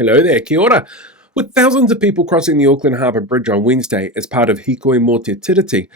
Hello there, kia ora. With thousands of people crossing the Auckland Harbour Bridge on Wednesday as part of Hikoi Mō Te Tiriti,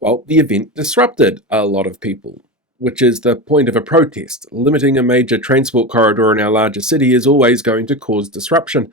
well, the event disrupted a lot of people, which is the point of a protest. Limiting a major transport corridor in our larger city is always going to cause disruption.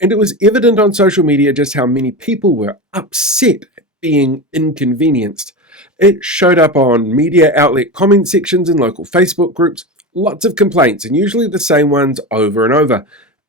And it was evident on social media just how many people were upset at being inconvenienced. It showed up on media outlet comment sections in local Facebook groups, lots of complaints, and usually the same ones over and over.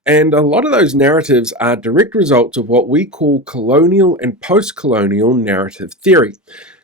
And a lot of those narratives are direct results of what we call colonial and post-colonial narrative theory.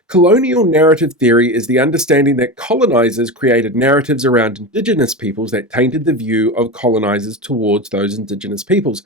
Colonial narrative theory is the understanding that colonizers created narratives around indigenous peoples that tainted the view of colonizers towards those indigenous peoples.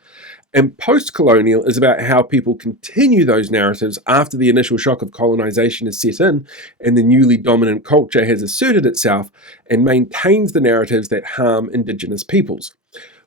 And post-colonial is about how people continue those narratives after the initial shock of colonization is set in and the newly dominant culture has asserted itself and maintains the narratives that harm indigenous peoples.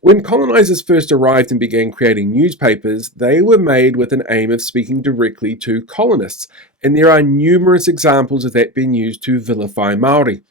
When colonizers first arrived and began creating newspapers, they were made with an aim of speaking directly to colonists, and there are numerous examples of that being used to vilify Māori.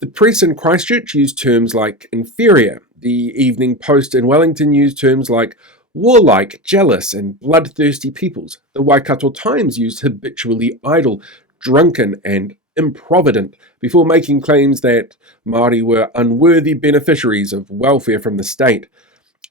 The press in Christchurch used terms like inferior. The Evening Post in Wellington used terms like warlike, jealous, and bloodthirsty peoples. The Waikato Times used habitually idle, drunken, and improvident before making claims that Māori were unworthy beneficiaries of welfare from the state.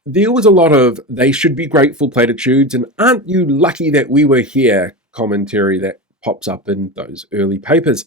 There was a lot of "they should be grateful" platitudes and "aren't you lucky that we were here" commentary that pops up in those early papers.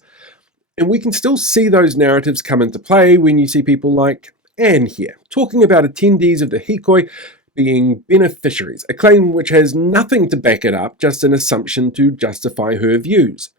And we can still see those narratives come into play when you see people like Anne here, talking about attendees of the Hikoi being beneficiaries, a claim which has nothing to back it up, just an assumption to justify her views.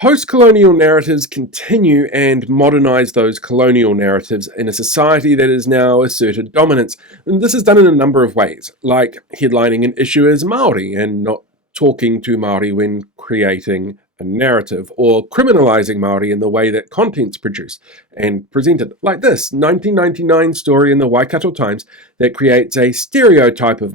Post-colonial narratives continue and modernize those colonial narratives in a society that has now asserted dominance. And this is done in a number of ways, like headlining an issue as Māori and not talking to Māori when creating a narrative, or criminalizing Māori in the way that content's produced and presented, like this 1999 story in the Waikato Times that creates a stereotype of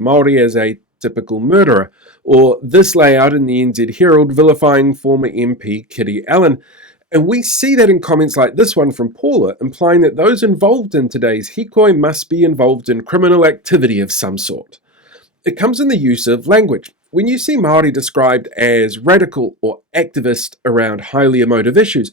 Māori as a typical murderer, or this layout in the NZ Herald vilifying former MP Kitty Allen. And we see that in comments like this one from Paula, implying that those involved in today's Hikoi must be involved in criminal activity of some sort. It comes in the use of language. When you see Māori described as radical or activist around highly emotive issues,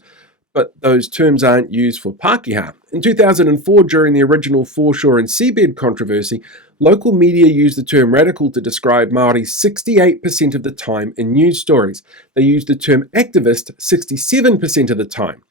but those terms aren't used for Pākehā. In 2004, during the original foreshore and seabed controversy, local media used the term radical to describe Māori 68% of the time in news stories. They used the term activist 67% of the time.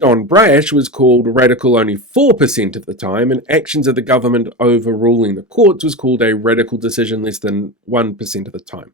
Don Brash was called radical only 4% of the time, and actions of the government overruling the courts was called a radical decision less than 1% of the time.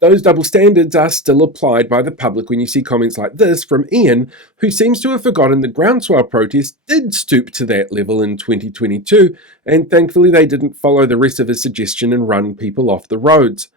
Those double standards are still applied by the public when you see comments like this from Ian, who seems to have forgotten the groundswell protest did stoop to that level in 2022, and thankfully they didn't follow the rest of his suggestion and run people off the roads.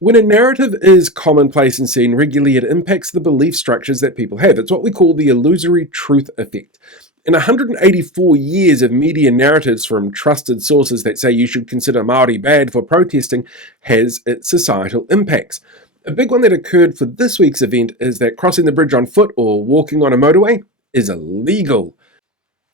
When a narrative is commonplace and seen regularly, it impacts the belief structures that people have. It's what we call the illusory truth effect. In 184 years of media narratives from trusted sources that say you should consider Māori bad for protesting has its societal impacts. A big one that occurred for this week's event is that crossing the bridge on foot or walking on a motorway is illegal.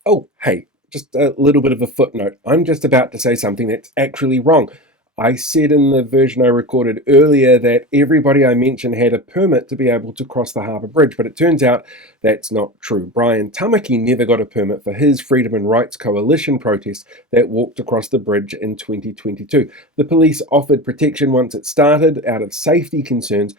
Oh, hey, just a little bit of a footnote. I'm just about to say something that's actually wrong. I said in the version I recorded earlier that everybody I mentioned had a permit to be able to cross the harbour bridge, but it turns out that's not true. Brian Tamaki never got a permit for his Freedom and Rights Coalition protest that walked across the bridge in 2022. The police offered protection once it started out of safety concerns,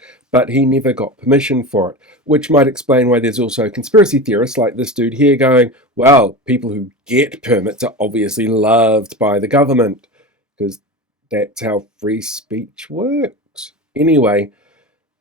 but he never got permission for it, which might explain why there's also conspiracy theorists like this dude here going, well, people who get permits are obviously loved by the government, because that's how free speech works. Anyway,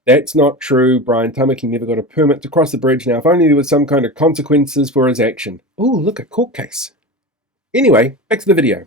that's not true. Brian Tamaki never got a permit to cross the bridge. Now, if only there was some kind of consequences for his action. Oh, look, a court case. Anyway, back to the video.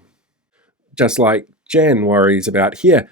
Just like Jan worries about here.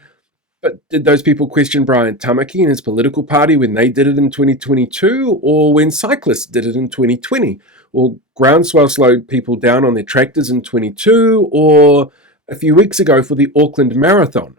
But did those people question Brian Tamaki and his political party when they did it in 2022, or when cyclists did it in 2020? Or groundswell slowed people down on their tractors in 22, or a few weeks ago for the Auckland Marathon?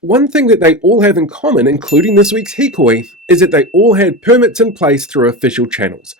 One thing that they all have in common, including this week's Hikoi, is that they all had permits in place through official channels,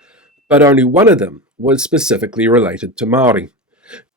but only one of them was specifically related to Māori.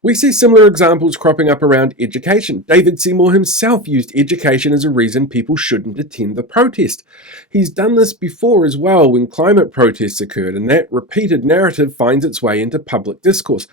We see similar examples cropping up around education. David Seymour himself used education as a reason people shouldn't attend the protest. He's done this before as well when climate protests occurred, and that repeated narrative finds its way into public discourse,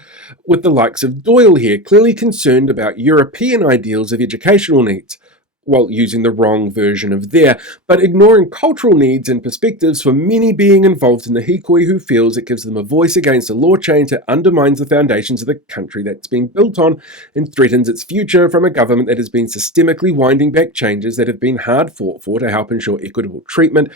with the likes of Doyle here clearly concerned about European ideals of educational needs, while using the wrong version of there, but ignoring cultural needs and perspectives for many being involved in the hikoi who feels it gives them a voice against a law change that undermines the foundations of the country that's been built on and threatens its future from a government that has been systemically winding back changes that have been hard fought for to help ensure equitable treatment,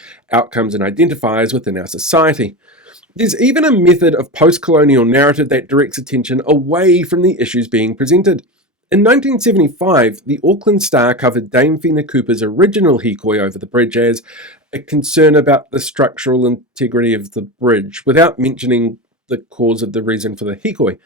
outcomes and identifiers within our society. There's even a method of post-colonial narrative that directs attention away from the issues being presented. In 1975, the Auckland Star covered Dame Whina Cooper's original hikoi over the bridge as a concern about the structural integrity of the bridge, without mentioning the cause of the reason for the hikoi.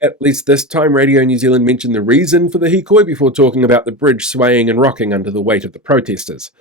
At least this time, Radio New Zealand mentioned the reason for the hikoi before talking about the bridge swaying and rocking under the weight of the protesters.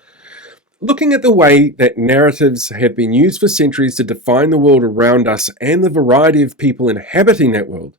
Looking at the way that narratives have been used for centuries to define the world around us and the variety of people inhabiting that world,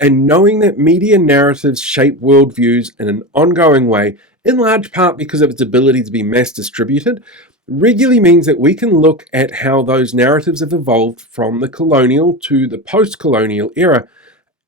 and knowing that media narratives shape worldviews in an ongoing way, in large part because of its ability to be mass distributed, regularly means that we can look at how those narratives have evolved from the colonial to the post-colonial era,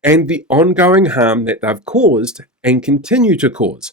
and the ongoing harm that they've caused and continue to cause.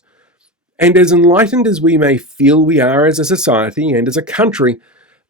And as enlightened as we may feel we are as a society and as a country,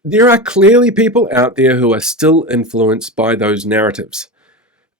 there are clearly people out there who are still influenced by those narratives.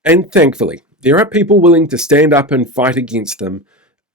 And thankfully, there are people willing to stand up and fight against them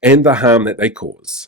and the harm that they cause.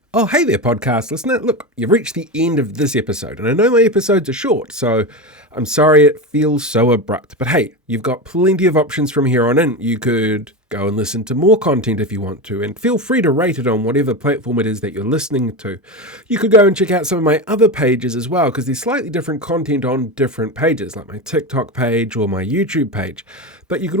Oh, hey there, podcast listener. Look, you've reached the end of this episode, and I know my episodes are short, so I'm sorry it feels so abrupt. But hey, you've got plenty of options from here on in. You could go and listen to more content if you want to, and feel free to rate it on whatever platform it is that you're listening to. You could go and check out some of my other pages as well, because there's slightly different content on different pages, like my TikTok page or my YouTube page. But you could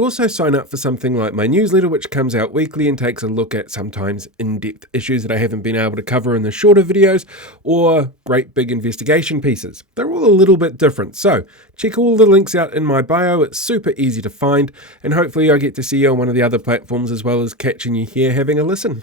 also sign up for something like my newsletter, which comes out weekly and takes a look at sometimes in-depth issues that I haven't been able to cover in the shorter videos, or great big investigation pieces. They're all a little bit different, so check all the links out in my bio. It's super easy to find, and hopefully I get to see you on one of the other platforms as well as catching you here having a listen.